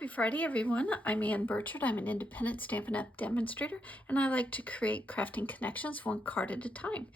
Happy Friday, everyone. I'm Ann Birchard. I'm an independent Stampin' Up! Demonstrator, and I like to create crafting connections one card at a time.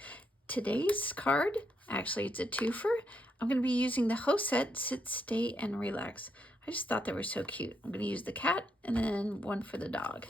Today's card, actually it's a twofer. I'm going to be using the host set, Sit, Stay, and Relax. I just thought they were so cute. I'm going to use the cat and then one for the dog.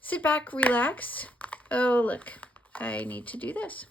Sit back, relax. Oh, look, I need to do this.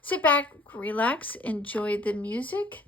Sit back, relax, enjoy the music,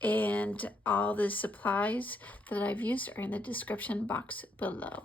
and all the supplies that I've used are in the description box below.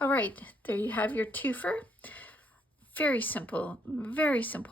All right, there you have your twofer. Very simple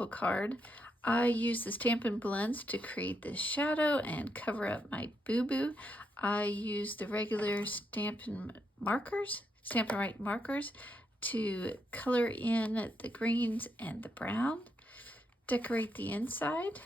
card. I use the Stampin' Blends to create this shadow and cover up my boo-boo. I use the regular Stampin' Write markers to color in the greens and the brown, decorate the inside.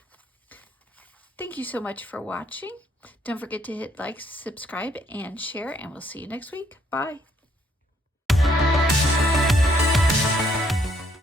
Thank you so much for watching. Don't forget to hit like, subscribe, and share, and we'll see you next week. Bye.